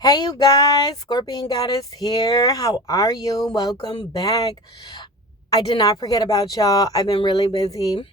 Hey, you guys, Scorpion Goddess here. How are you? Welcome back. I did not forget about y'all. I've been really busy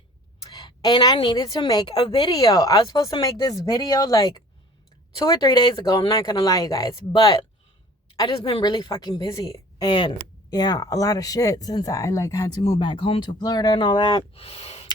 and I needed to make a video. I was supposed to make this video like 2 or 3 days ago. I'm not gonna lie, you guys, but I just been really fucking busy and yeah, a lot of shit since I had to move back home to Florida and all that.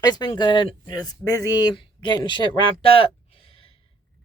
It's been good, just busy getting shit wrapped up.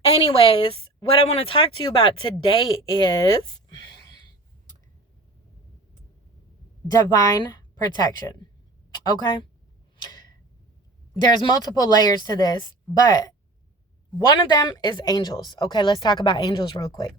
Anyways, what I want to talk to you about today is divine protection. Okay? There's multiple layers to this, but one of them is angels. Okay, let's talk about angels real quick.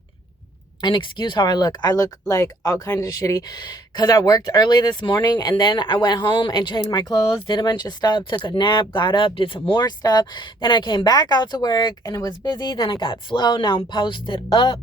And excuse how I look. I look like all kinds of shitty because I worked early this morning and then I went home and changed my clothes, did a bunch of stuff, took a nap, got up, did some more stuff. Then I came back out to work and it was busy. Then I got slow. Now I'm posted up.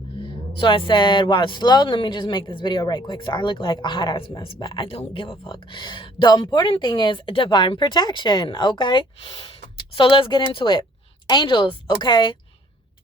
So I said, while it's slow, let me just make this video right quick. So I look like a hot ass mess, but I don't give a fuck. The important thing is divine protection, okay? So let's get into it. Angels, okay?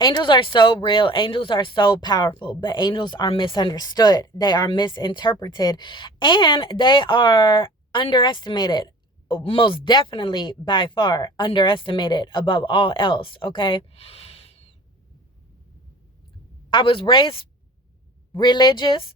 Angels are so real. Angels are so powerful, but angels are misunderstood. They are misinterpreted and they are underestimated. Most definitely, by far, underestimated above all else, okay? I was raised religious,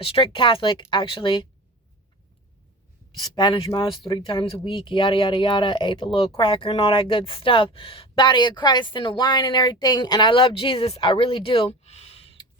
strict Catholic, actually. Spanish mass 3 times a week, yada, yada, yada. Ate the little cracker and all that good stuff. Body of Christ and the wine and everything. And I love Jesus. I really do.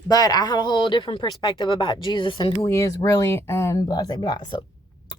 But I have a whole different perspective about Jesus and who he is really and blah, blah, blah. So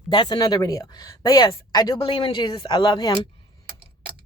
that's another video. But yes, I do believe in Jesus. I love him.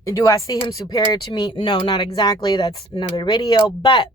Do I see him superior to me? No, not exactly. That's another video. But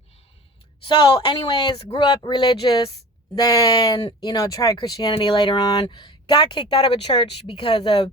so anyways, grew up religious. Then, tried Christianity later on. Got kicked out of a church because of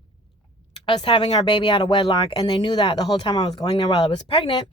us having our baby out of wedlock. And they knew that the whole time I was going there while I was pregnant.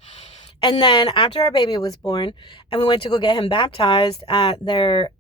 And then after our baby was born and we went to go get him baptized at their,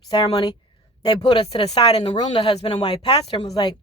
ceremony, they put us to the side in the room, the husband and wife pastor, and was like,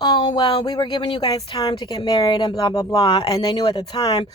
oh, well, we were giving you guys time to get married and blah, blah, blah. And they knew at the time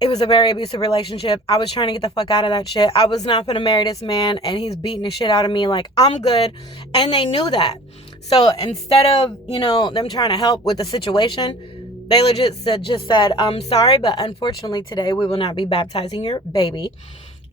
it was a very abusive relationship. I was trying to get the fuck out of that shit. I was not going to marry this man and he's beating the shit out of me. Like, I'm good. And they knew that. So instead of, them trying to help with the situation, they legit just said, I'm sorry, but unfortunately today we will not be baptizing your baby.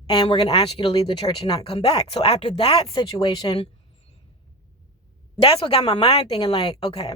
And we're going to ask you to leave the church and not come back. So after that situation, that's what got my mind thinking like, okay,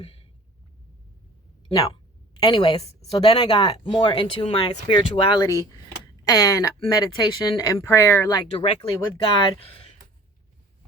no. Anyways, so then I got more into my spirituality and meditation and prayer, like directly with God.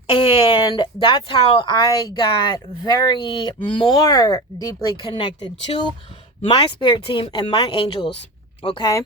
And that's how I got very more deeply connected to my spirit team and my angels. Okay.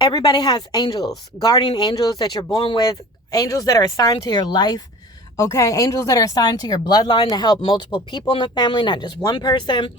Everybody has angels, guardian angels that you're born with, angels that are assigned to your life. Okay. Angels that are assigned to your bloodline to help multiple people in the family, not just one person.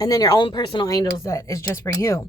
And then your own personal angels that is just for you.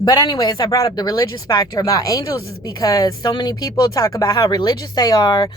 But anyways, I brought up the religious factor about angels is because so many people talk about how religious they are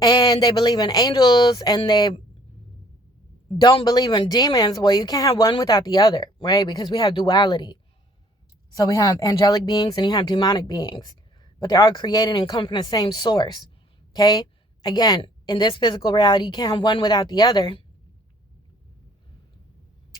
and they believe in angels and they don't believe in demons. Well, you can't have one without the other, right? Because we have duality. So we have angelic beings and you have demonic beings. But they're all created and come from the same source. Okay? Again, in this physical reality, you can't have one without the other.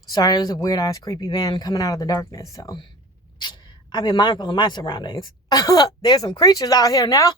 Sorry, it was a weird ass creepy van coming out of the darkness. So I've been mindful of my surroundings. There's some creatures out here now.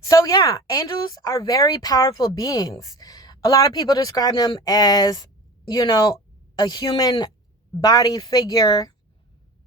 So yeah, angels are very powerful beings. A lot of people describe them as, a human body figure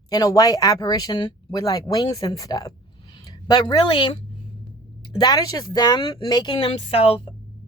in a white apparition with like wings and stuff. But really, that is just them making themselves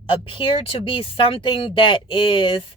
appear to be something that is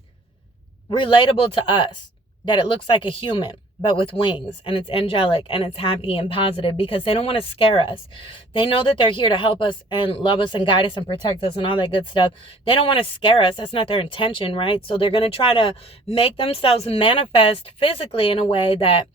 relatable to us, that it looks like a human but with wings and it's angelic and it's happy and positive because they don't want to scare us. They know that they're here to help us and love us and guide us and protect us and all that good stuff. They don't want to scare us. That's not their intention, right? So they're going to try to make themselves manifest physically in a way that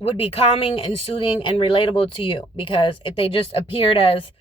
would be calming and soothing and relatable to you, because if they just appeared as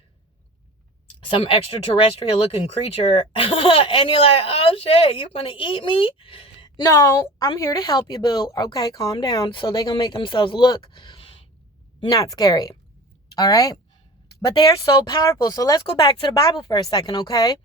some extraterrestrial looking creature and you're like, oh shit, you gonna eat me? No, I'm here to help you, boo. Okay, calm down. So they gonna make themselves look not scary. All right? But they are so powerful. So let's go back to the Bible for a second, okay?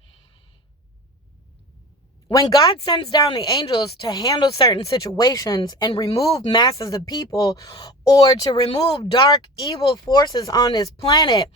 When God sends down the angels to handle certain situations and remove masses of people, or to remove dark, evil forces on this planet,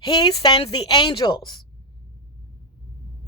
he sends the angels.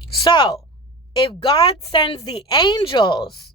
So, if God sends the angels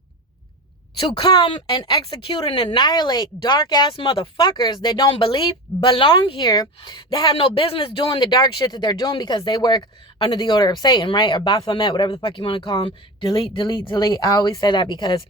to come and execute and annihilate dark ass motherfuckers that don't belong here, that have no business doing the dark shit that they're doing because they work under the order of Satan, right? Or Baphomet, whatever the fuck you want to call them. Delete, delete, delete. I always say that because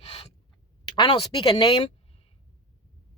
I don't speak a name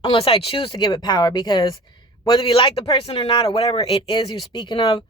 unless I choose to give it power, because whether you like the person or not, or whatever it is you're speaking of,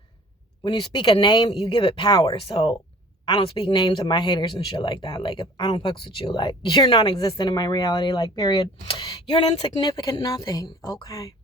when you speak a name, you give it power. So I don't speak names of my haters and shit like that. Like, if I don't fucks with you, like, you're non-existent in my reality, like, period. You're an insignificant nothing, okay?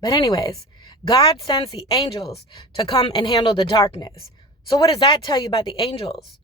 But anyways, God sends the angels to come and handle the darkness. So what does that tell you about the angels?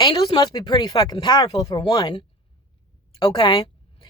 Angels must be pretty fucking powerful, for one, okay?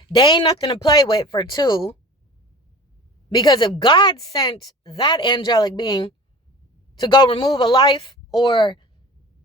They ain't nothing to play with, for two. Because if God sent that angelic being to go remove a life, or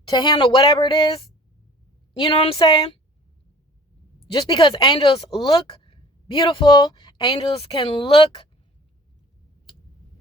to handle whatever it is, you know what I'm saying? Just because angels look beautiful, angels can look,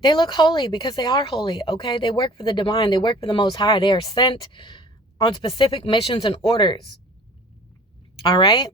they look holy because they are holy, okay? They work for the divine. They work for the Most High. They are sent on specific missions and orders. All right?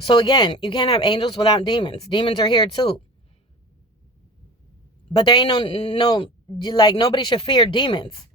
So again, you can't have angels without demons. Demons are here too. But there ain't like, nobody should fear demons.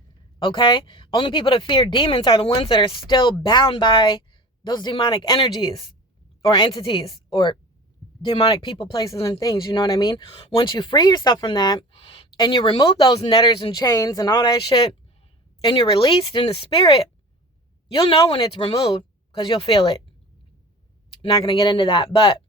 Okay? Only people that fear demons are the ones that are still bound by those demonic energies or entities or demonic people, places, and things. You know what I mean? Once you free yourself from that and you remove those netters and chains and all that shit, and you're released in the spirit, you'll know when it's removed because you'll feel it. I'm not going to get into that, but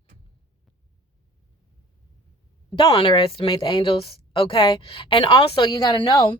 don't underestimate the angels, okay? And also, you got to know,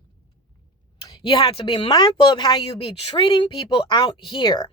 you have to be mindful of how you be treating people out here,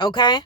okay?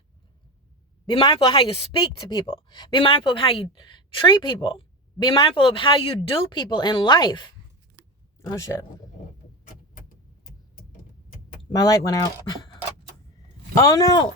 Be mindful of how you speak to people. Be mindful of how you treat people. Be mindful of how you do people in life. Oh, shit. My light went out. Oh, no.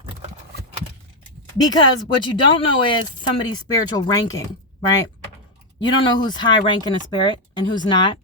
Because what you don't know is somebody's spiritual ranking, right? You don't know who's high ranking in spirit and who's not.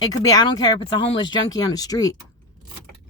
It could be, I don't care if it's a homeless junkie on the street.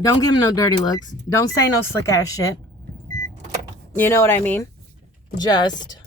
Don't give him no dirty looks. Don't say no slick ass shit. You know what I mean? Just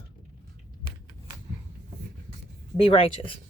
be righteous.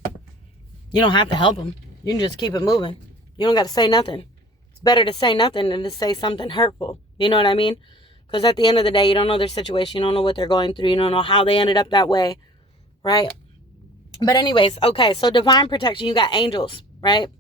You don't have to help him. You can just keep it moving. You don't got to say nothing. It's better to say nothing than to say something hurtful. You know what I mean? Because at the end of the day, you don't know their situation. You don't know what they're going through. You don't know how they ended up that way. Right? But anyways, okay. So divine protection, you got angels, right?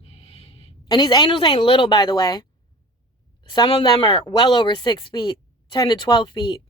And these angels ain't little, by the way. Some of them are well over 6 feet, 10 to 12 feet.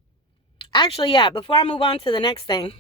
Actually, yeah, before I move on to the next thing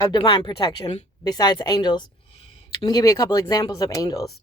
of divine protection, besides angels, let me give you a couple examples of angels.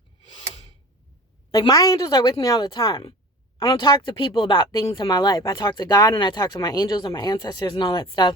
Like, my angels are with me all the time. I don't talk to people about things in my life. I talk to God, and I talk to my angels and my ancestors and all that stuff.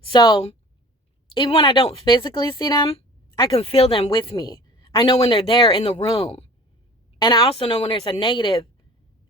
So, even when I don't physically see them, I can feel them with me. I know when they're there in the room. And I also know when there's a negative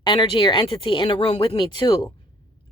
energy or entity in the room with me too.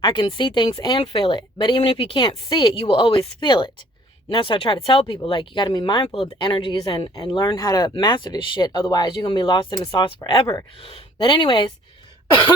I can see things and feel it. But even if you can't see it, you will always feel it. And that's what I try to tell people. Like, you got to be mindful of the energies and learn how to master this shit. Otherwise, you're going to be lost in the sauce forever. But anyways, about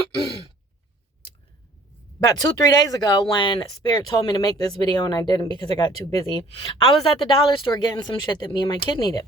2-3 days ago, when Spirit told me to make this video and I didn't because I got too busy, I was at the dollar store getting some shit that me and my kid needed.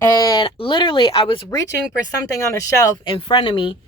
And literally, I was reaching for something on a shelf in front of me.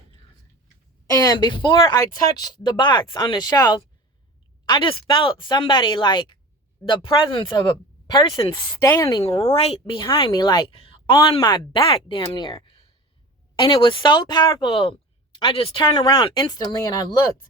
And before I touched the box on the shelf, I just felt somebody, like, the presence of a person standing right behind me, like on my back damn near. And it was so powerful. I just turned around instantly and I looked.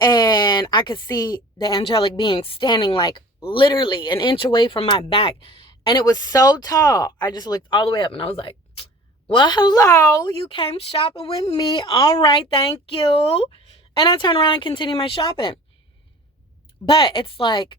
And I could see the angelic being standing, like, literally an inch away from my back. And it was so tall. I just looked all the way up and I was like, well, hello, you came shopping with me. All right, thank you. And I turn around and continue my shopping. But it's like,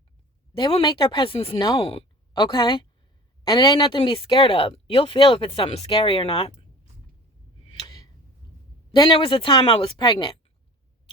they will make their presence known, okay? And it ain't nothing to be scared of. You'll feel if it's something scary or not. Then there was a time I was pregnant.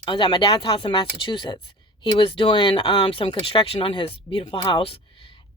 I was at my dad's house in Massachusetts. He was doing some construction on his beautiful house.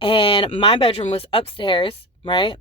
And my bedroom was upstairs, right?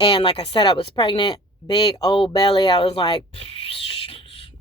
And like I said, I was pregnant. Big old belly. I was like,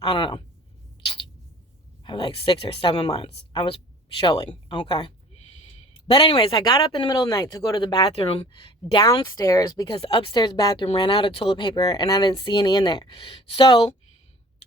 I don't know. I was like 6 or 7 months. I was showing, okay? But anyways, I got up in the middle of the night to go to the bathroom downstairs because the upstairs bathroom ran out of toilet paper and I didn't see any in there. So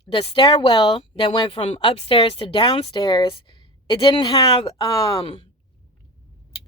the stairwell that went from upstairs to downstairs, it didn't have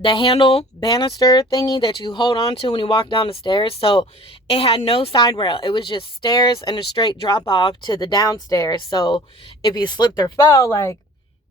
the handle banister thingy that you hold on to when you walk down the stairs. So it had no side rail. It was just stairs and a straight drop off to the downstairs. So if you slipped or fell, like,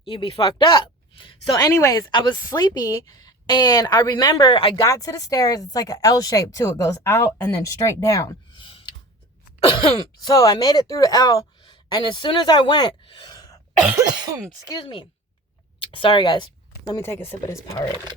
you'd be fucked up. So anyways, I was sleepy and I remember I got to the stairs. It's like an L shape too. It goes out and then straight down. So I made it through the L, and as soon as I went, excuse me. Sorry guys. Let me take a sip of this Powerade.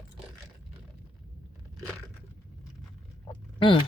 As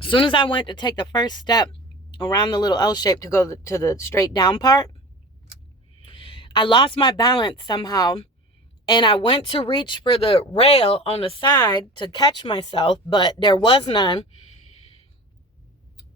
soon as I went to take the first step around the little L shape to go to the straight down part, I lost my balance somehow, and I went to reach for the rail on the side to catch myself, but there was none.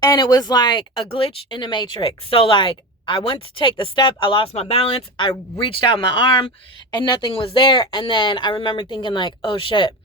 And it was like a glitch in the matrix. So like, I went to take the step, I lost my balance, I reached out my arm and nothing was there. And then I remember thinking like, oh shit.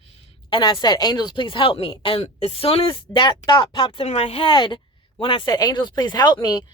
And I said, angels, please help me. And as soon as that thought popped in my head, when I said, angels, please help me,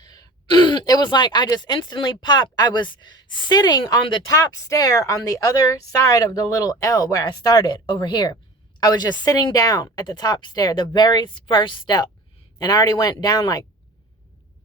it was like I just instantly popped. I was sitting on the top stair on the other side of the little L where I started over here. I was just sitting down at the top stair, the very first step. And I already went down like,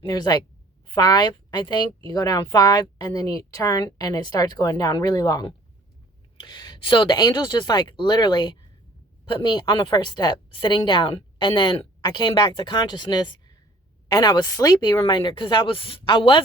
there's like 5, I think. You go down 5 and then you turn and it starts going down really long. So the angels just like literally put me on the first step, sitting down. And then I came back to consciousness and I was sleepy, reminder, because I was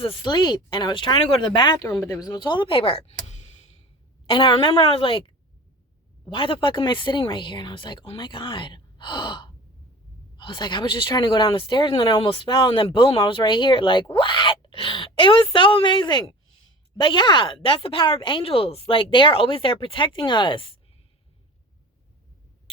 asleep and I was trying to go to the bathroom, but there was no toilet paper. And I remember I was like, why the fuck am I sitting right here? And I was like, oh my God. I was like, I was just trying to go down the stairs and then I almost fell and then boom, I was right here. Like, what? It was so amazing. But yeah, that's the power of angels. Like, they are always there protecting us.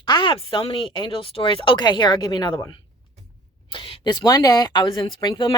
I have so many angel stories. Okay, here, I'll give you another one. This one day, I was in Springfield,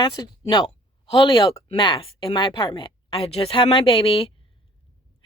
Holyoke, Mass, in my apartment. I had just had my baby.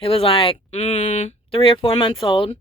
It was like 3 or 4 months old,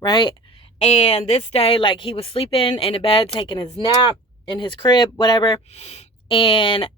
right? And this day, like, he was sleeping in the bed, taking his nap in his crib, whatever. And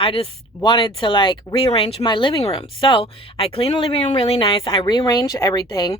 I just wanted to, like, rearrange my living room. So I cleaned the living room really nice. I rearranged everything.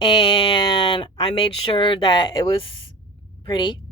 And I made sure that it was pretty.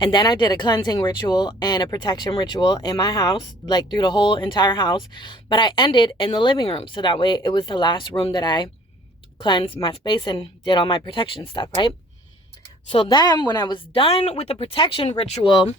And then I did a cleansing ritual and a protection ritual in my house, like through the whole entire house. But I ended in the living room. So that way it was the last room that I cleansed my space and did all my protection stuff, right? So then when I was done with the protection ritual,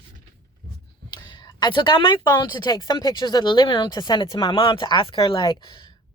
I took out my phone to take some pictures of the living room to send it to my mom to ask her, like,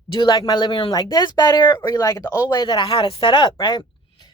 do you like my living room like this better, or you like it the old way that I had it set up, right?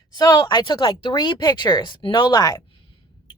So I took like 3 pictures, no lie.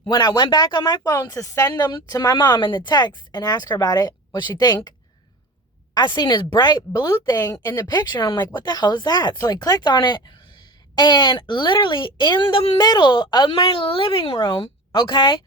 When I went back on my phone to send them to my mom in the text and ask her about it, what she think, I seen this bright blue thing in the picture. I'm like, what the hell is that? So I clicked on it, and literally in the middle of my living room, okay,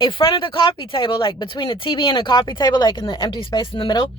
in front of the coffee table, like between the TV and the coffee table, like in the empty space in the middle,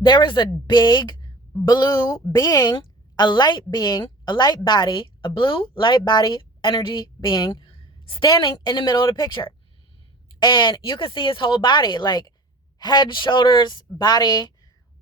there is a big blue being, a light body, a blue light body energy being standing in the middle of the picture. And you could see his whole body, like head, shoulders, body.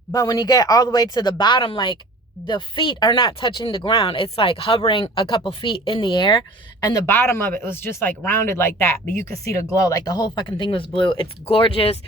But when you get all the way to the bottom, like the feet are not touching the ground. It's like hovering a couple feet in the air. And the bottom of it was just like rounded like that. But you could see the glow. Like the whole fucking thing was blue. It's gorgeous.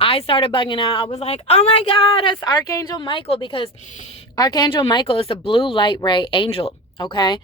I started bugging out. I was like, oh my God, that's Archangel Michael. Because Archangel Michael is a blue light ray angel. Okay.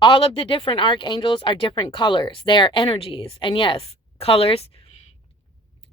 All of the different archangels are different colors. They are energies. And yes, colors.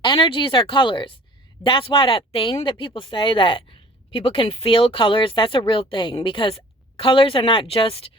Energies are colors. That's why that thing that people say that people can feel colors, that's a real thing, because colors are not just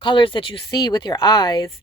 colors that you see with your eyes.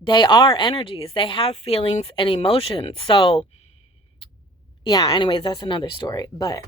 They are energies. They have feelings and emotions. So, yeah, anyways, that's another story. But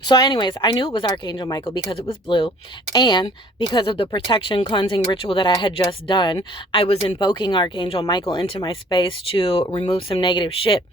so, anyways, I knew it was Archangel Michael because it was blue, and because of the protection cleansing ritual that I had just done. I was invoking Archangel Michael into my space to remove some negative shit,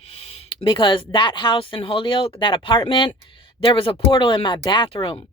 because that house in Holyoke, that apartment, there was a portal in my bathroom,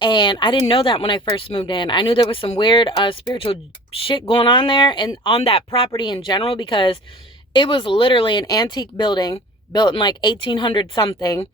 and I didn't know that when I first moved in. I knew there was some weird spiritual shit going on there and on that property in general, because it was literally an antique building built in like 1800 something.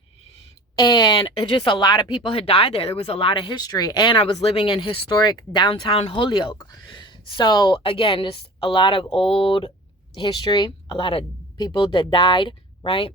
And just a lot of people had died there. There was a lot of history. And I was living in historic downtown Holyoke. So again, just a lot of old history, a lot of people that died, right?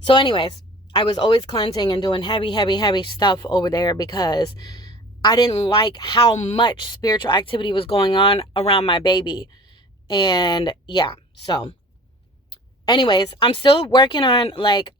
So anyways, I was always cleansing and doing heavy stuff over there, because I didn't like how much spiritual activity was going on around my baby. And yeah, so anyways, I'm still working on like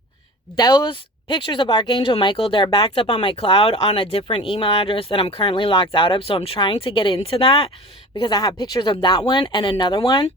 those pictures of Archangel Michael. They're backed up on my cloud on a different email address that I'm currently locked out of. So I'm trying to get into that, because I have pictures of that one and another one.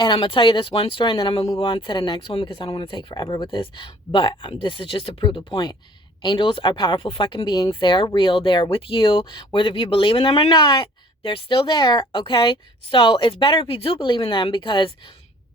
And I'm going to tell you this one story, and then I'm going to move on to the next one, because I don't want to take forever with this. But this is just to prove the point. Angels are powerful fucking beings. They are real. They are with you. Whether if you believe in them or not, they're still there, okay? So it's better if you do believe in them, because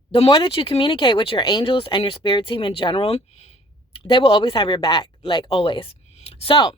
the more that you communicate with your angels and your spirit team in general, they will always have your back, like always. So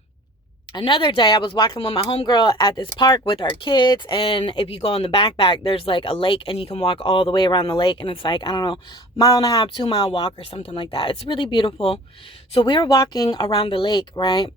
another day I was walking with my homegirl at this park with our kids, and if you go in the back, there's like a lake, and you can walk all the way around the lake, and it's like, I don't know, 1.5 2-mile walk or something like that. It's really beautiful. So we were walking around the lake, right?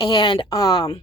And I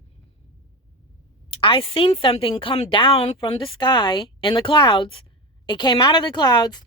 seen something come down from the sky in the clouds. It came out of the clouds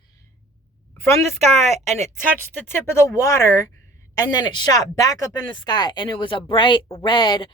from the sky, and it touched the tip of the water, and then it shot back up in the sky, and it was a bright red.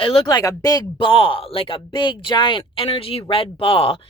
It looked like a big ball, like a big giant energy red ball.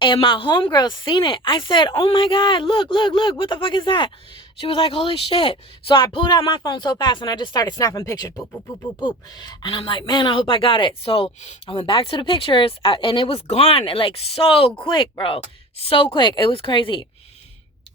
And my homegirl seen it. I said, oh my God, look, what the fuck is that? She was like, holy shit. So I pulled out my phone so fast, and I just started snapping pictures. Boop, boop, boop, boop, boop. And I'm like, man, I hope I got it. So I went back to the pictures, and it was gone, like so quick, bro. So quick. It was crazy.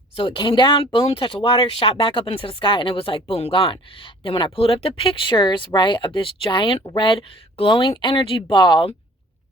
So it came down, boom, touched the water, shot back up into the sky, and it was like, boom, gone. Then when I pulled up the pictures, right, of this giant red glowing energy ball,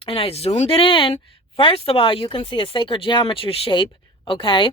and I zoomed it in, first of all, you can see a sacred geometry shape, okay?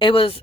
It was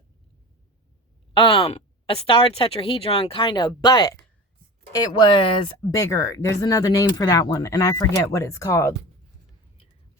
a star tetrahedron, kind of, but it was bigger. There's another name for that one, and I forget what it's called.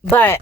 But,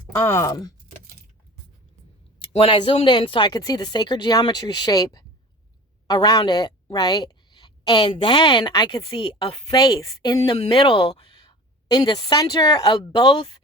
when I zoomed in, so I could see the sacred geometry shape around it, right? And then I could see a face in the middle, in the center of both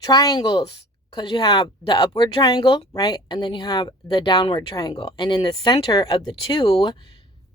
triangles, because you have the upward triangle, right? And then you have the downward triangle. And in the center of the two,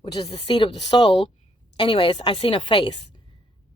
which is the seat of the soul, anyways, I seen a face.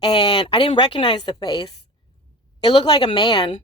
And I didn't recognize the face. It looked like a man.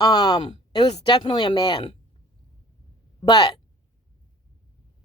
It was definitely a man. But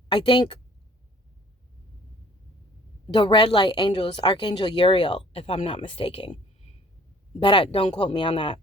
I think the red light angel is Archangel Uriel, if I'm not mistaken. But don't quote me on that.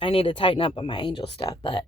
I need to tighten up on my angel stuff. But,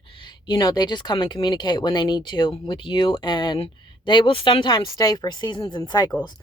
you know, they just come and communicate when they need to with you. And they will sometimes stay for seasons and cycles.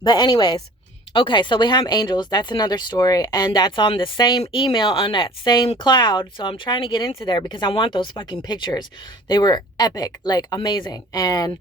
But anyways, okay, so we have angels. That's another story. And that's on the same email on that same cloud. So I'm trying to get into there because I want those fucking pictures. They were epic, like amazing. And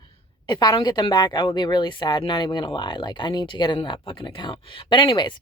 if I don't get them back, I will be really sad. Not even gonna lie. Like, I need to get in that fucking account. But anyways,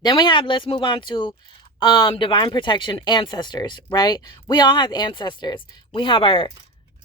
then we have, let's move on to divine protection, ancestors, right? We all have ancestors. We have our,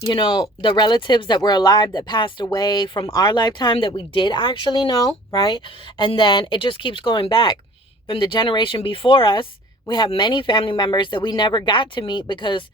you know, the relatives that were alive that passed away from our lifetime that we did actually know, right? And then it just keeps going back from the generation before us. We have many family members that we never got to meet because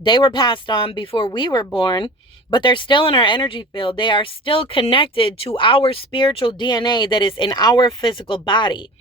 they were passed on before we were born, but they're still in our energy field. They are still connected to our spiritual DNA that is in our physical body,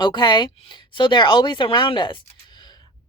okay? So they're always around us.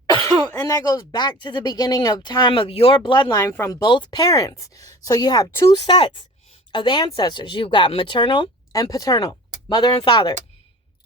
And that goes back to the beginning of time of your bloodline from both parents. So you have two sets. of ancestors. You've got maternal and paternal, mother and father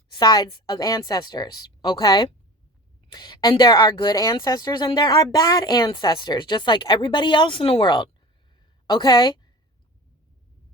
sides of ancestors, okay? And there are good ancestors and there are bad ancestors, just like everybody else in the world, okay?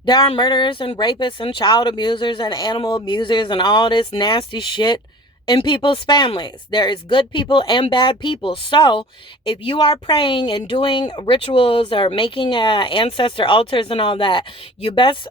There are murderers and rapists and child abusers and animal abusers and all this nasty shit in people's families. There is good people and bad people. So if you are praying and doing rituals or making ancestor altars and all that, you best,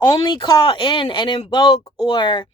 only call in and invoke or,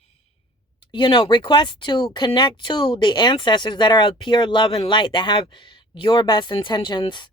request to connect to the ancestors that are of pure love and light, that have your best intentions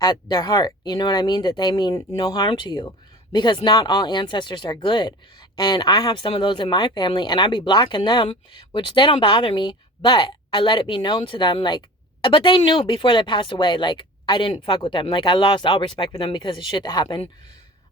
at their heart. You know what I mean? That they mean no harm to you. Because not all ancestors are good. And I have some of those in my family, and I be blocking them, which they don't bother me, but I let it be known to them, like, but they knew before they passed away, like, I didn't fuck with them. Like, I lost all respect for them because of shit that happened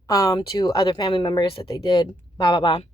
to other family members that they did, blah, blah, blah,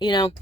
you know.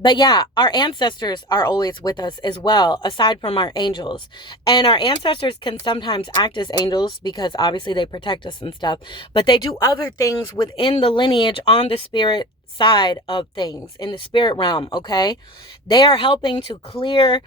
But yeah, our ancestors are always with us as well, aside from our angels. And our ancestors can sometimes act as angels because obviously they protect us and stuff. But they do other things within the lineage on the spirit side of things, in the spirit realm, okay? They are helping to clear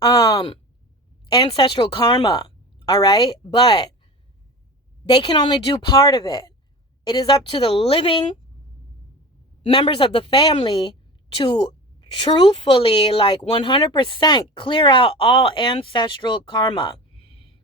ancestral karma, all right? But they can only do part of it. It is up to the living members of the family to truthfully, like 100%, clear out all ancestral karma.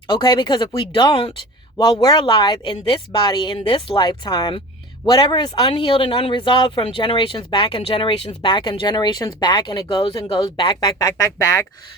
Okay? Because if we don't, while we're alive in this body, in this lifetime, whatever is unhealed and unresolved from generations back and generations back and generations back, and it goes and goes back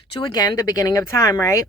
to, again, the beginning of time, right?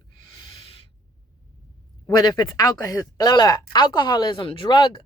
Whether if it's alcoholism, drug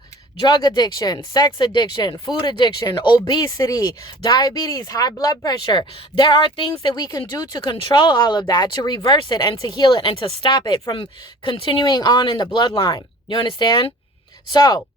addiction, sex addiction, food addiction, obesity, diabetes, high blood pressure. There are things that we can do to control all of that, to reverse it and to heal it and to stop it from continuing on in the bloodline. You understand? So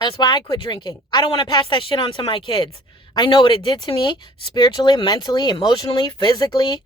that's why I quit drinking. I don't want to pass that shit on to my kids. I know what it did to me spiritually, mentally, emotionally, physically.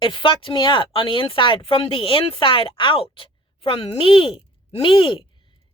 It fucked me up on the inside, from the inside out, from me.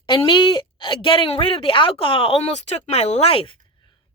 And me getting rid of the alcohol almost took my life,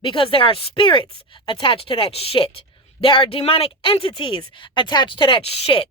because there are spirits attached to that shit. There are demonic entities attached to that shit.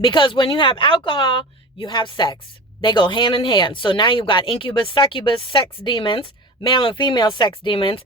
Because when you have alcohol, you have sex. They go hand in hand. So now you've got incubus, succubus, sex demons, male and female sex demons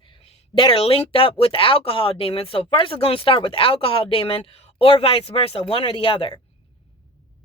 that are linked up with alcohol demons. So first it's going to start with alcohol demon, or vice versa, one or the other.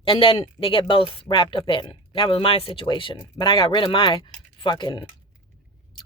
And then they get both wrapped up in. That was my situation. But I got rid of my fucking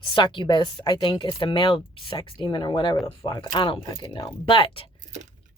succubus. I think it's the male sex demon or whatever the fuck. I don't fucking know. But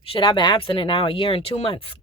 shit, I've been abstinent now 1 year and 2 months.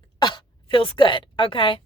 Feels good, okay?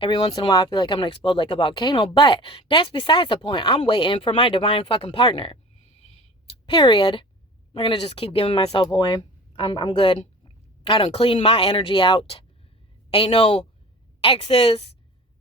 Every once in a while I feel like I'm gonna explode like a volcano. But that's besides the point. I'm waiting for my divine fucking partner. Period. I'm gonna just keep giving myself away. I'm good. I done cleaned my energy out. Ain't no exes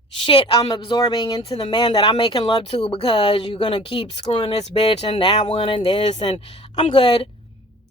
shit I'm absorbing into the man that I'm making love to, because you're gonna keep screwing this bitch and that one and this, and I'm good.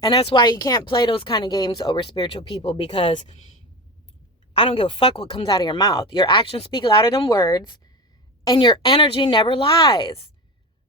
And that's why you can't play those kind of games over spiritual people, because I don't give a fuck what comes out of your mouth. Your actions speak louder than words, and your energy never lies.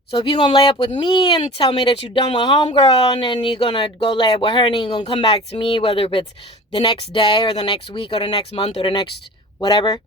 So if you're gonna lay up with me and tell me that you're done with homegirl, and then you're gonna go lay up with her, and then you're gonna come back to me, whether if it's the next day or the next week or the next month or the next whatever,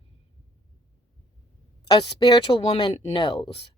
a spiritual woman knows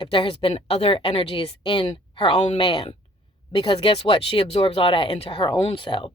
if there has been other energies in her own man, because guess what? She absorbs all that into her own self.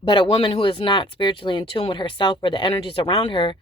But a woman who is not spiritually in tune with herself or the energies around her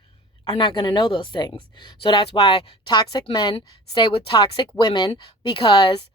are not going to know those things. So that's why toxic men stay with toxic women, because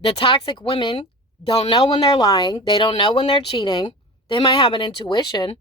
the toxic women don't know when they're lying. They don't know when they're cheating. They might have an intuition,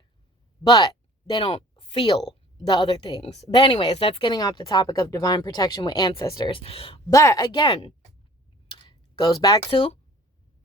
but they don't feel the other things. But anyways, that's getting off the topic of divine protection with ancestors. But again, goes back to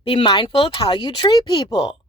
be mindful of how you treat people.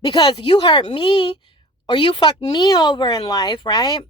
Because you hurt me or you fucked me over in life, right?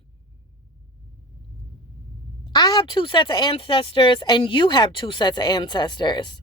I have 2 sets of ancestors and you have 2 sets of ancestors.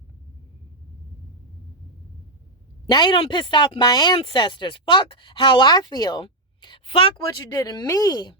Now you done pissed off my ancestors. Fuck how I feel. Fuck what you did to me.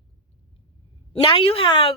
Now you have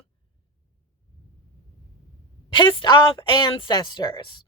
pissed off ancestors.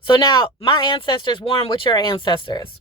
So now my ancestors warn with your ancestors.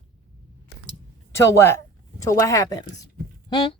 To what? To what happens? I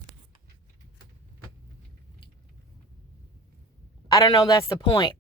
don't know. That's the point.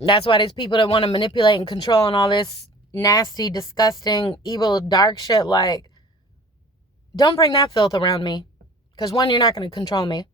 That's why there's people that want to manipulate and control and all this nasty, disgusting, evil, dark shit. Like, don't bring that filth around me. Because 1, you're not going to control me.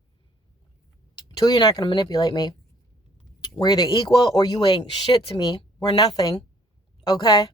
2, you're not going to manipulate me. We're either equal or you ain't shit to me. We're nothing. Okay?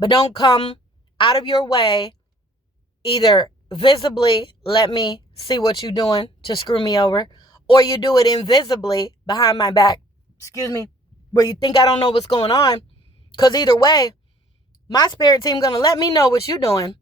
But don't come out of your way, either visibly let me see what you're doing to screw me over, or you do it invisibly behind my back, where you think I don't know what's going on. Because either way, my spirit team going to let me know what you're doing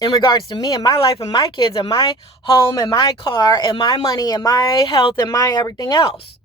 in regards to me and my life and my kids and my home and my car and my money and my health and my everything else.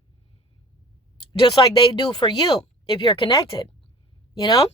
Just like they do for you if you're connected, you know?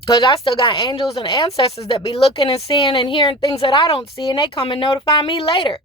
Because I still got angels and ancestors that be looking and seeing and hearing things that I don't see, and they come and notify me later.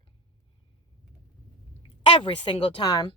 Every single time.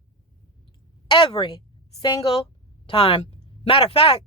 Every single time. Matter of fact,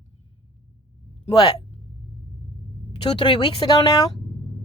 2-3 weeks ago now,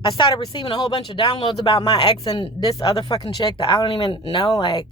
I started receiving a whole bunch of downloads about my ex and this other fucking chick that I don't even know. Like,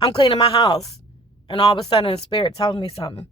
I'm cleaning my house, and all of a sudden the spirit tells me something.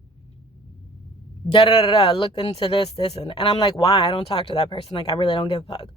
Look into this, and I'm like, why? I don't talk to that person. Like, I really don't give a fuck.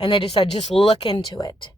And they just said, just look into it.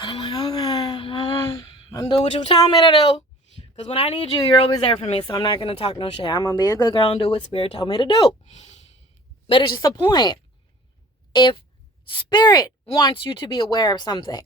And I'm like, okay, I'll do what you tell me to do. Because when I need you, you're always there for me. So I'm not going to talk no shit. I'm going to be a good girl and do what spirit told me to do. But it's just a point. If spirit wants you to be aware of something,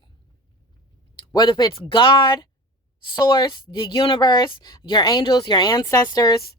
whether if it's God, source, the universe, your angels, your ancestors,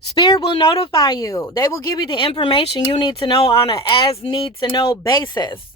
spirit will notify you. They will give you the information you need to know on an as need to know basis.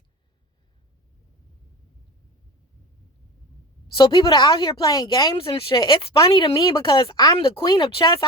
So people that are out here playing games and shit, it's funny to me because I'm the queen of chess.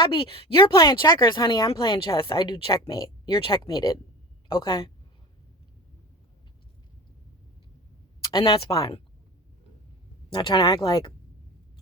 You're playing checkers, honey. I'm playing chess. I do checkmate. You're checkmated. Okay? And that's fine. Not trying to act like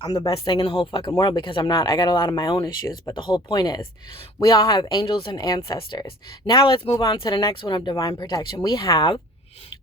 I'm the best thing in the whole fucking world, because I'm not. I got a lot of my own issues. But the whole point is, we all have angels and ancestors. Now let's move on to the next one of divine protection. We have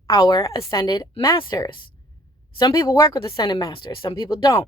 our ascended masters. Some people work with ascended masters. Some people don't.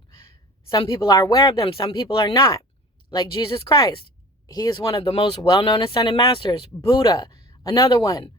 Some people are aware of them. Some people are not. Like Jesus Christ. He is one of the most well-known ascended masters. Buddha, another one.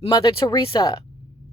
Mother Teresa.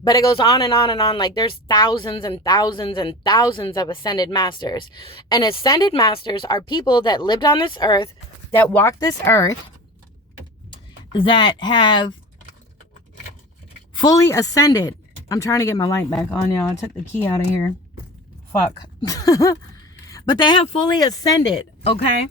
But it goes on and on and on. Like, there's thousands and thousands and thousands of ascended masters. And ascended masters are people that lived on this earth, that walk this earth, that have fully ascended. I'm trying to get my light back on, y'all. I took the key out of here. Fuck. But they have fully ascended, okay?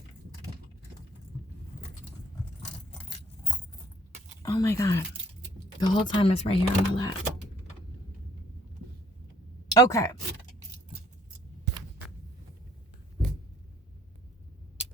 Oh my God. The whole time it's right here on my lap. Okay.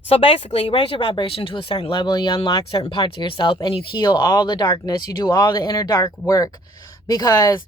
So basically, you raise your vibration to a certain level, you unlock certain parts of yourself, and you heal all the darkness. You do all the inner dark work, because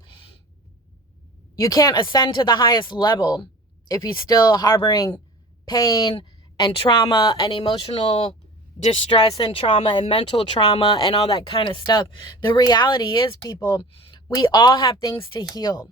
you can't ascend to the highest level if you're still harboring pain and trauma and emotional distress and trauma and mental trauma and all that kind of stuff. The reality is, people, we all have things to heal.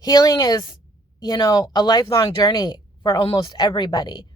Healing is, a lifelong journey for almost everybody.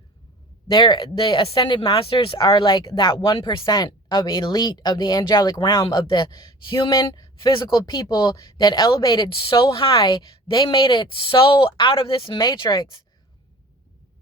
The ascended masters are like that 1% of elite of the angelic realm of the human physical people that elevated so high. They made it so out of this matrix.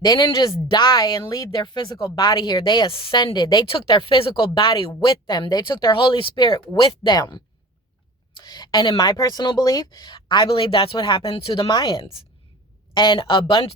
They didn't just die and leave their physical body here. They ascended. They took their physical body with them. They took their Holy Spirit with them. And in my personal belief, I believe that's what happened to the Mayans. And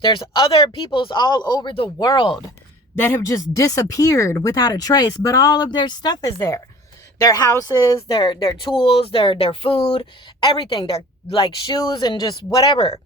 there's other peoples all over the world that have just disappeared without a trace, but all of their stuff is there. Their houses, their tools, their food, everything. Their like shoes and just whatever.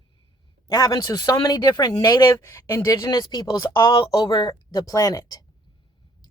It happens to so many different native indigenous peoples all over the planet.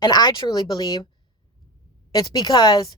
And I truly believe it's because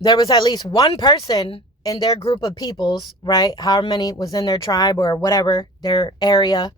there was at least one person in their group of peoples, right? However many was in their tribe or whatever, their area.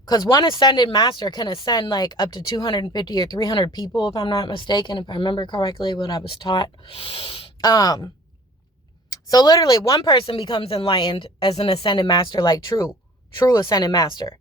Because one ascended master can ascend like up to 250 or 300 people, if I'm not mistaken, if I remember correctly what I was taught. So literally one person becomes enlightened as an ascended master, like true ascended master,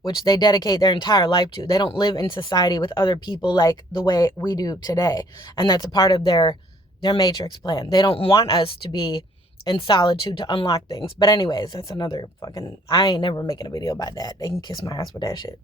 which they dedicate their entire life to. They don't live in society with other people like the way we do today. And that's a part of their matrix plan. They don't want us to be in solitude to unlock things. But anyways, that's another fucking, I ain't never making a video about that. They can kiss my ass with that shit.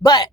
But,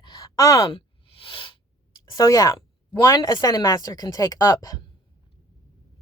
so yeah, one ascended master can take up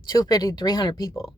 250, 300 people.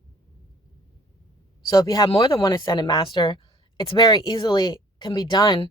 So if you have more than one ascended master, it's very easily can be done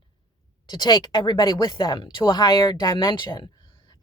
to take everybody with them to a higher dimension.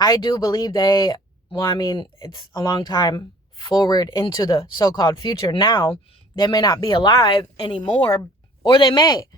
I do believe it's a long time forward into the so-called future now. They may not be alive anymore, or they may,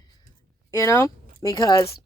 because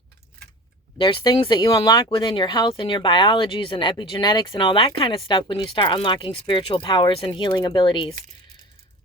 there's things that you unlock within your health and your biologies and epigenetics and all that kind of stuff when you start unlocking spiritual powers and healing abilities.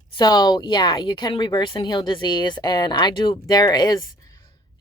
So yeah, you can reverse and heal disease. And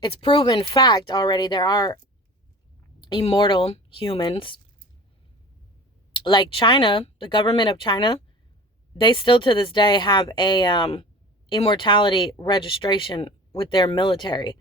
it's proven fact already. There are immortal humans. Like China, the government of China, they still to this day have a immortality registration with their military.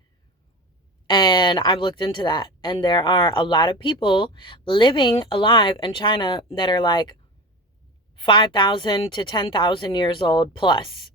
And I've looked into that. And there are a lot of people living alive in China that are like 5,000 to 10,000 years old plus.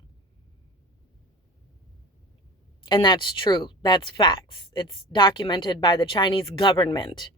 And that's true. That's facts. It's documented by the Chinese government.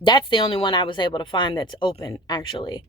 That's the only one I was able to find that's open, actually.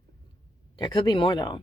There could be more, though.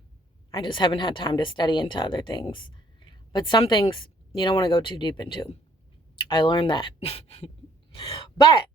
I just haven't had time to study into other things. But some things you don't want to go too deep into. I learned that. But,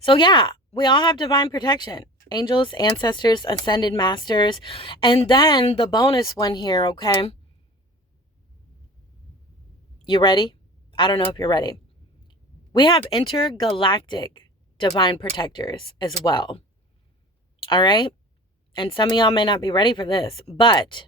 so yeah, we all have divine protection. Angels, ancestors, ascended masters. And then the bonus one here, okay? You ready? I don't know if you're ready. We have intergalactic divine protectors as well. All right? And some of y'all may not be ready for this, but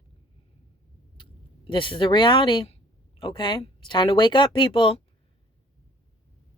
this is the reality. Okay? It's time to wake up, people.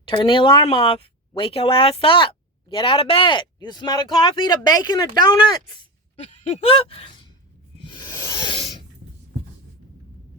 Turn the alarm off. Wake your ass up. Get out of bed. You smell the coffee, the bacon, the donuts.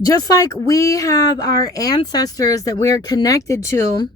Just like we have our ancestors that we're connected to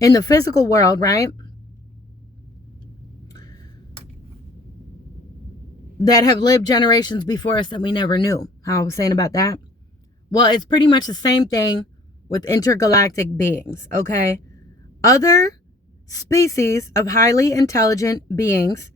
in the physical world, right? That have lived generations before us that we never knew. How I was saying about that? Well, it's pretty much the same thing with intergalactic beings, okay? Other species of highly intelligent beings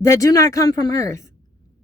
that do not come from Earth.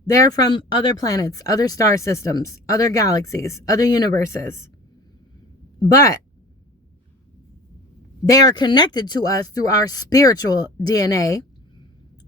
They're from other planets, other star systems, other galaxies, other universes. But they are connected to us through our spiritual DNA,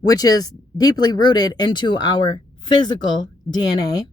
which is deeply rooted into our physical DNA.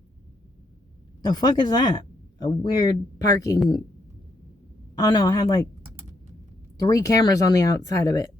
The fuck is that? A weird parking. Oh no, I had like 3 cameras on the outside of it.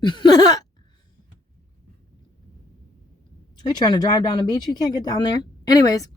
You're trying to drive down the beach? You can't get down there. Anyways.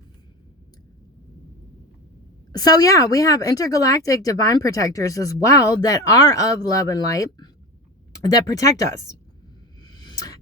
So yeah, we have intergalactic divine protectors as well that are of love and light that protect us.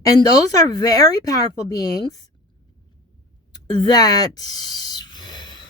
And those are very powerful beings that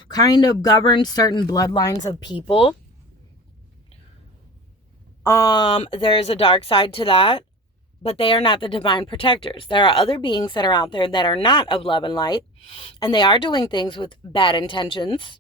kind of govern certain bloodlines of people. There's a dark side to that, but they are not the divine protectors. There are other beings that are out there that are not of love and light, and they are doing things with bad intentions.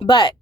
But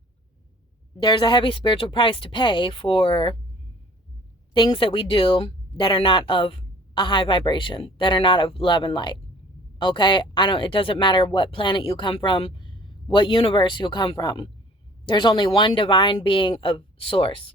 there's a heavy spiritual price to pay for things that we do that are not of a high vibration, that are not of love and light. Okay? It doesn't matter what planet you come from, what universe you come from. There's only one divine being of source.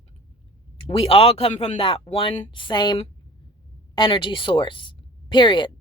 We all come from that one same energy source. Period.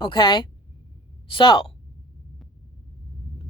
Okay? So,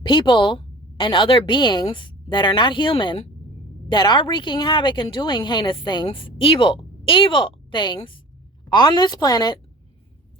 people and other beings that are not human, that are wreaking havoc and doing heinous things, evil things on this planet,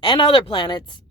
and other planets,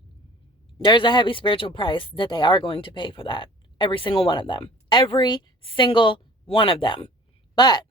there's a heavy spiritual price that they are going to pay for that. Every single one of them. Every single one of them. But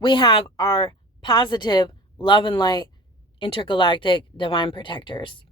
we have our positive love and light intergalactic divine protectors.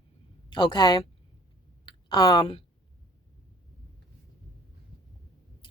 Okay? I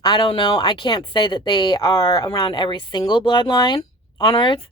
don't know. I can't say that they are around every single bloodline on Earth.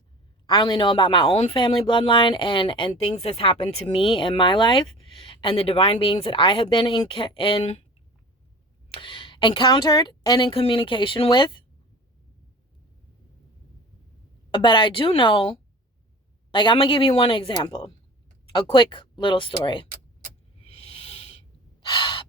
I only know about my own family bloodline and things that's happened to me in my life and the divine beings that I have been encountered and in communication with. But I do know, like, I'm going to give you one example. A quick little story.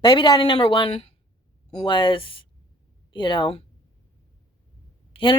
Baby daddy number one was, he ended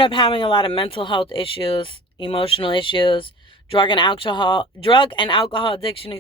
up having a lot of mental health issues, emotional issues, drug and alcohol addiction,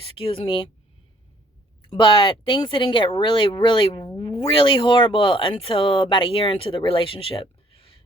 But things didn't get really, really, really horrible until about a year into the relationship.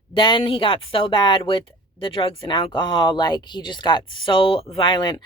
Then he got so bad with the drugs and alcohol, like he just got so violent,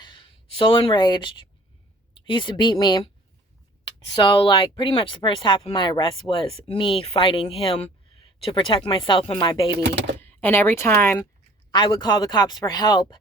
so enraged. He used to beat me. So like pretty much the first half of my arrest was me fighting him to protect myself and my baby. And every time I would call the cops for help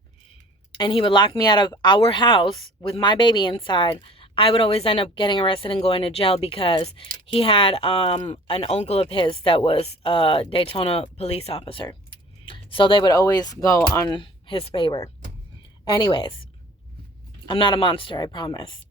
and he would lock me out of our house with my baby inside, I would always end up getting arrested and going to jail because he had an uncle of his that was a Daytona police officer. So they would always go on his favor. Anyways, I'm not a monster, I promise.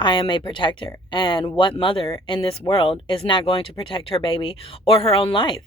I am a protector. And what mother in this world is not going to protect her baby or her own life?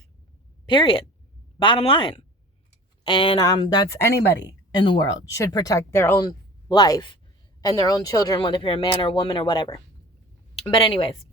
Period. Bottom line. And that's anybody in the world should protect their own life and their own children, whether if you're a man or a woman or whatever. But anyways.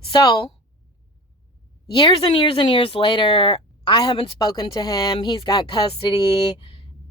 So, years and years and years later, I haven't spoken to him. He's got custody.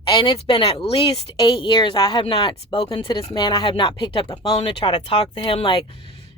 And it's been at least 8 years. I have not spoken to this man. I have not picked up the phone to try to talk to him. Like,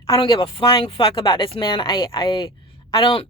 I don't give a flying fuck about this man. I don't.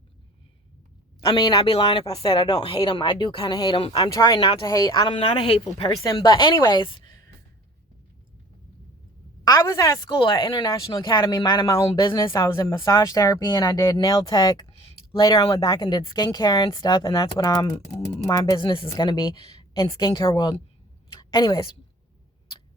I mean, I'd be lying if I said I don't hate him. I do kind of hate him. I'm trying not to hate. I'm not a hateful person. But anyways, I was at school at International Academy, minding my own business. I was in massage therapy and I did nail tech. Later, I went back and did skincare and stuff. And that's what my business is going to be in skincare world. Anyways,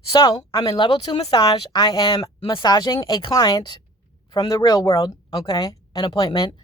so I'm in level 2 massage. I am massaging a client from the real world. Okay. An appointment.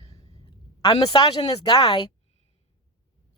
I'm massaging this guy.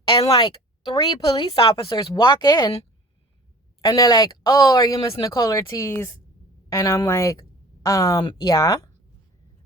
And like 3 police officers walk in. And they're like, "Oh, are you Miss Nicole Ortiz?" And I'm like, yeah.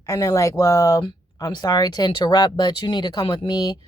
And they're like, "Well, I'm sorry to interrupt, but you need to come with me."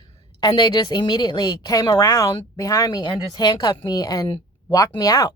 And they just immediately came around behind me and just handcuffed me and walked me out.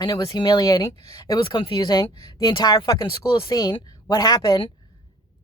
And it was humiliating. It was confusing. The entire fucking school scene, what happened.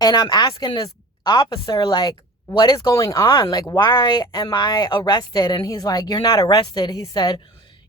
And I'm asking this officer, like, what is going on? Like, why am I arrested? And he's like, "You're not arrested." He said,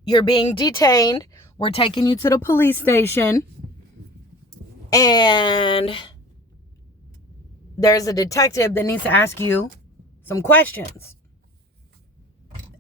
"You're being detained. We're taking you to the police station. And there's a detective that needs to ask you some questions."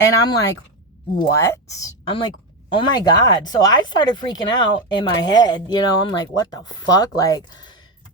And I'm like, what? I'm like, oh my God. So I started freaking out in my head. I'm like, what the fuck? Like,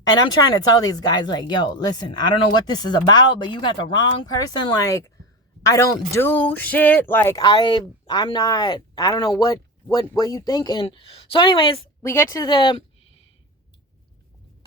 and I'm trying to tell these guys, like, yo, listen, I don't know what this is about, but you got the wrong person. Like, I don't do shit. Like, I'm not, I don't know what you thinking. So anyways, we get to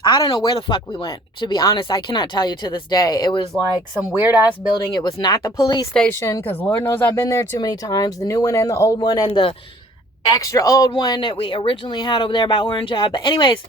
I don't know where the fuck we went. To be honest, I cannot tell you to this day. It was like some weird ass building. It was not the police station because Lord knows I've been there too many times. The new one and the old one and the extra old one that we originally had over there by Orange Ave. But anyways,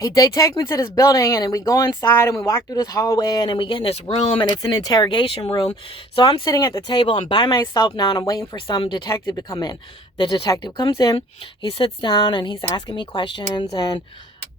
they take me to this building and then we go inside and we walk through this hallway and then we get in this room and it's an interrogation room. So I'm sitting at the table. I'm by myself now and I'm waiting for some detective to come in. The detective comes in. He sits down and he's asking me questions and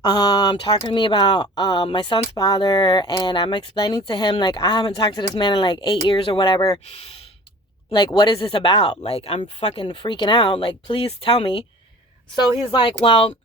talking to me about my son's father, and I'm explaining to him, like, I haven't talked to this man in like 8 years or whatever. Like, what is this about? Like, I'm fucking freaking out. Like, please tell me. So he's like, well,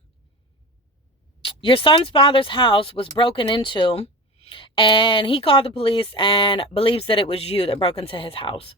your son's father's house was broken into, and he called the police and believes that it was you that broke into his house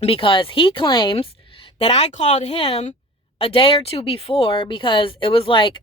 because he claims that I called him a day or two before, because it was like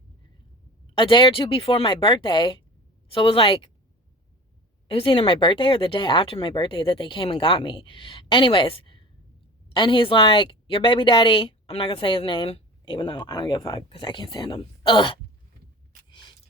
a day or two before my birthday. So it was like, it was either my birthday or the day after my birthday that they came and got me. Anyways, and he's like, your baby daddy, I'm not going to say his name, even though I don't give a fuck because I can't stand him. Ugh.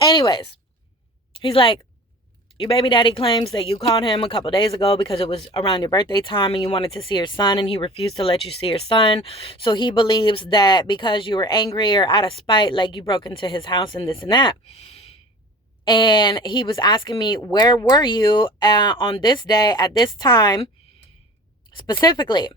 Anyways, he's like, your baby daddy claims that you called him a couple days ago because it was around your birthday time and you wanted to see your son and he refused to let you see your son. So he believes that because you were angry or out of spite, like you broke into his house and this and that. And he was asking me, where were you on this day at this time specifically?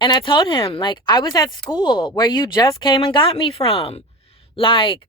And I told him, like, I was at school where you just came and got me from. Like,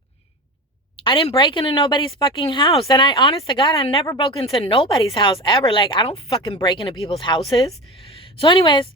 I didn't break into nobody's fucking house. And I, honest to God, I never broke into nobody's house ever. Like, I don't fucking break into people's houses. So anyways,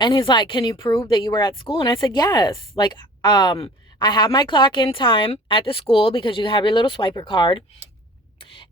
and he's like, can you prove that you were at school? And I said, yes. Like, I have my clock in time at the school because you have your little swiper card.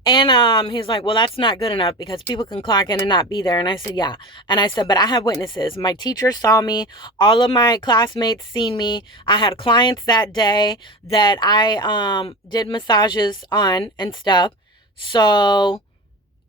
And he's like, well, that's not good enough because people can clock in and not be there. And I said, yeah. And I said, but I have witnesses. My teacher saw me. All of my classmates seen me. I had clients that day that I did massages on and stuff. So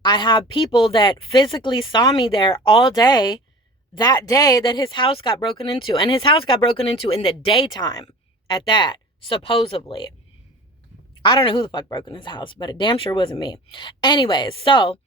I have people that physically saw me there all day that day that his house got broken into. And his house got broken into in the daytime at that, supposedly. I don't know who the fuck broke in his house, but it damn sure wasn't me. Anyways, so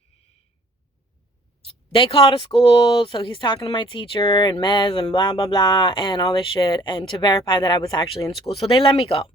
they called a school. So he's talking to my teacher and Mez and blah, blah, blah, and all this shit. And to verify that I was actually in school. So they let me go.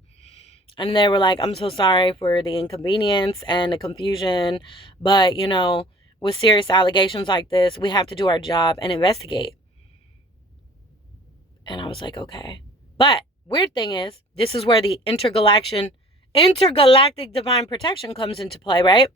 And they were like, I'm so sorry for the inconvenience and the confusion. But, you know, with serious allegations like this, we have to do our job and investigate. And I was like, okay. But weird thing is, this is where the intergalactic divine protection comes into play, right?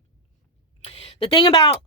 The thing about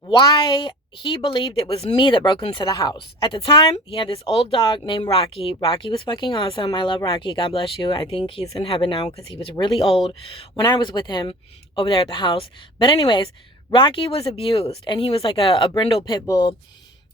why he believed it was me that broke into the house. At the time, he had this old dog named Rocky. Rocky was fucking awesome. I love Rocky. God bless you. I think he's in heaven now because he was really old when I was with him over there at the house. But anyways, Rocky was abused and he was like a brindle pit bull.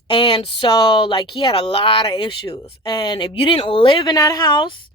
And so like he had a lot of issues. And if you didn't live in that house,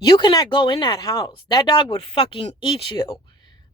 you cannot go in that house. That dog would fucking eat you.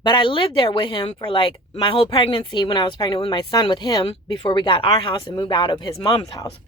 But I lived there with him for like my whole pregnancy when I was pregnant with my son with him before we got our house and moved out of his mom's house.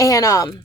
And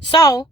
so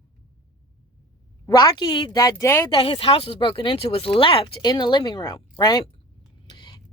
Rocky, that day that his house was broken into, was left in the living room, right?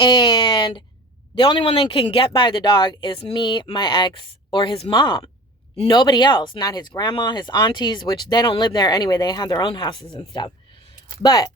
And the only one that can get by the dog is me, my ex, or his mom. Nobody else, not his grandma, his aunties, which they don't live there anyway. They have their own houses and stuff. But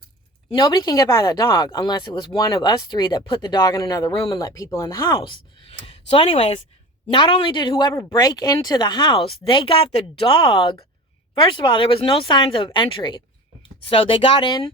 nobody can get by that dog unless it was one of us three that put the dog in another room and let people in the house. So anyways, not only did whoever break into the house, they got the dog. First of all, there was no signs of entry. So they got in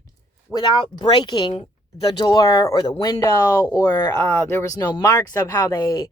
without breaking the door or the window, or there was no marks of how they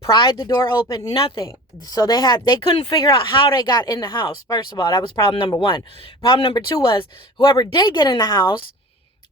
pried the door open, nothing. So they couldn't figure out how they got in the house. First of all, that was problem number one. Problem number two was whoever did get in the house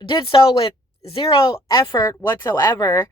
did so with zero effort whatsoever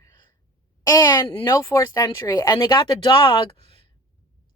and no forced entry. And they got the dog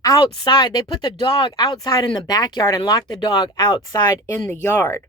outside. They put the dog outside in the backyard and locked the dog outside in the yard.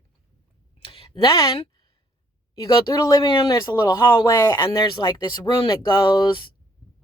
Then you go through the living room, there's a little hallway, and there's like this room that goes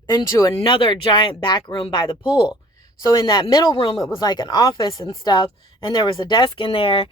into another giant back room by the pool. So in that middle room, it was like an office and stuff, and there was a desk in there,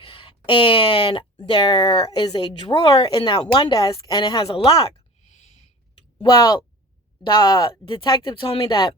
and there is a drawer in that one desk, and it has a lock. Well, the detective told me that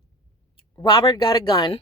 Robert got a gun.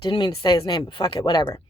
Didn't mean to say his name, but fuck it, whatever.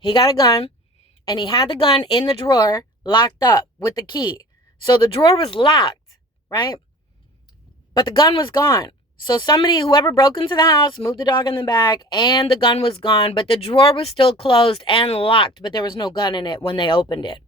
He got a gun, and he had the gun in the drawer locked up with the key. So the drawer was locked, right? But the gun was gone. So whoever broke into the house, moved the dog in the back, and the gun was gone. But the drawer was still closed and locked, but there was no gun in it when they opened it.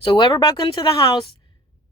So whoever broke into the house,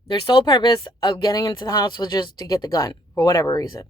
their sole purpose of getting into the house was just to get the gun for whatever reason.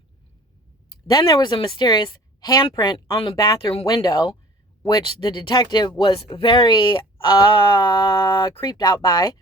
Then there was a mysterious handprint on the bathroom window, which the detective was very creeped out by,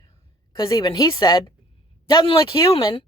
because even he said, doesn't look human.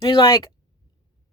He's like,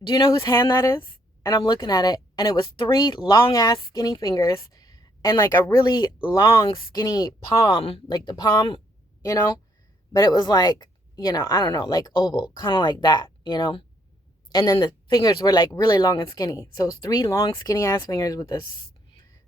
do you know whose hand that is? and I'm looking at it, and it was 3 long ass skinny fingers and like a really long skinny palm, like the palm, you know, but it was like, you know, I don't know, like oval, kind of like that, you know. And then the fingers were like really long and skinny. So it was 3 long skinny ass fingers with this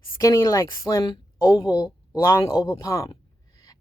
skinny, like slim oval, long oval palm.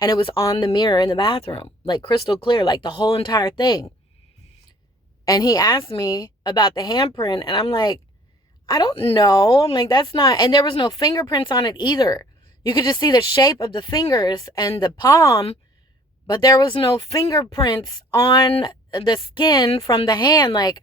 And it was on the mirror in the bathroom, like crystal clear, like the whole entire thing. And he asked me about the handprint, and I'm like, I don't know. I'm like, that's not, and there was no fingerprints on it either. You could just see the shape of the fingers and the palm, but there was no fingerprints on the skin from the hand. Like,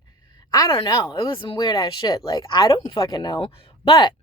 I don't know. It was some weird ass shit. Like, I don't fucking know. But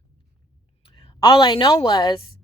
all I know was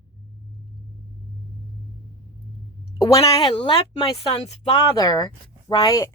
when I had left my son's father, right?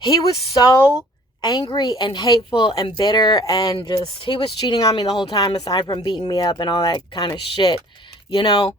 He was so angry and hateful and bitter, and just, he was cheating on me the whole time aside from beating me up and all that kind of shit, you know.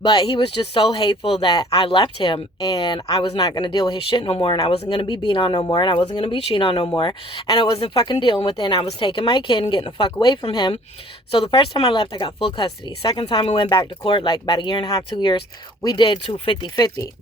But he was just so hateful that I left him, and I was not going to deal with his shit no more, and I wasn't going to be beat on no more, and I wasn't going to be cheated on no more, and I wasn't fucking dealing with it, and I was taking my kid and getting the fuck away from him. So the first time I left, I got full custody. Second time we went back to court, like about 1.5 years, 2 years, we did 2 50-50,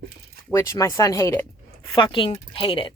which my son hated. Fucking hated.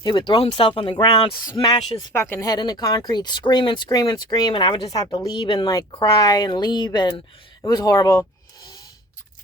He would throw himself on the ground, smash his fucking head into concrete, scream, and I would just have to leave and like cry and leave, and it was horrible.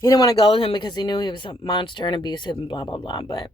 He didn't want to go with him because he knew he was a monster and abusive and blah, blah, blah, but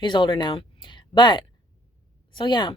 he's older now. But, so yeah.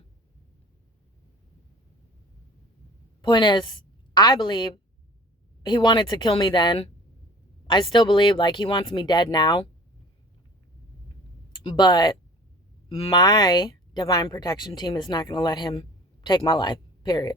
Point is, I believe he wanted to kill me then. I still believe like he wants me dead now. But my divine protection team is not going to let him take my life, period.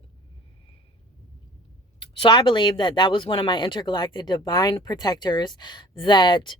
So I believe that that was one of my intergalactic divine protectors that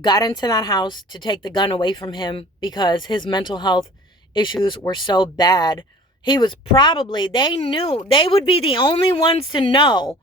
got into that house to take the gun away from him because his mental health issues were so bad. He was probably, they knew, they would be the only ones to know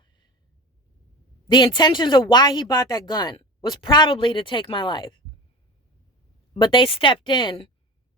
the intentions of why he bought that gun was probably to take my life. But they stepped in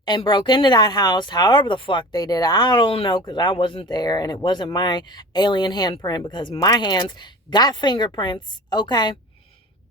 and broke into that house, however the fuck they did. I don't know, because I wasn't there, and it wasn't my alien handprint, because my hands got fingerprints, okay?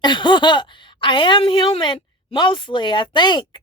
I am human, mostly, I think.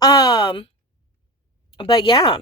But yeah,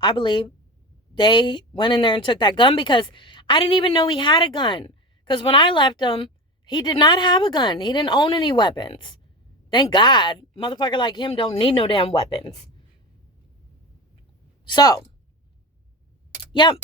I believe they went in there and took that gun because I didn't even know he had a gun. Because when I left him, he did not have a gun. He didn't own any weapons. Thank God. Motherfucker like him don't need no damn weapons. So, yep.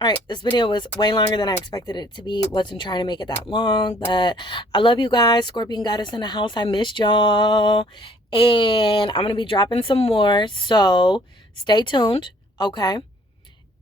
All right, this video was way longer than I expected it to be. Wasn't trying to make it that long, but I love you guys. Scorpion Goddess in the house. I missed y'all. And I'm going to be dropping some more, so stay tuned, okay?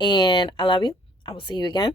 And I love you. I will see you again.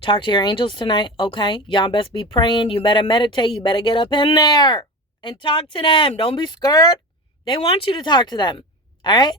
Talk to your angels tonight, okay? Y'all best be praying. You better meditate. You better get up in there and talk to them. Don't be scared. They want you to talk to them, all right?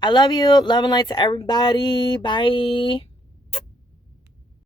I love you. Love and light to everybody. Bye.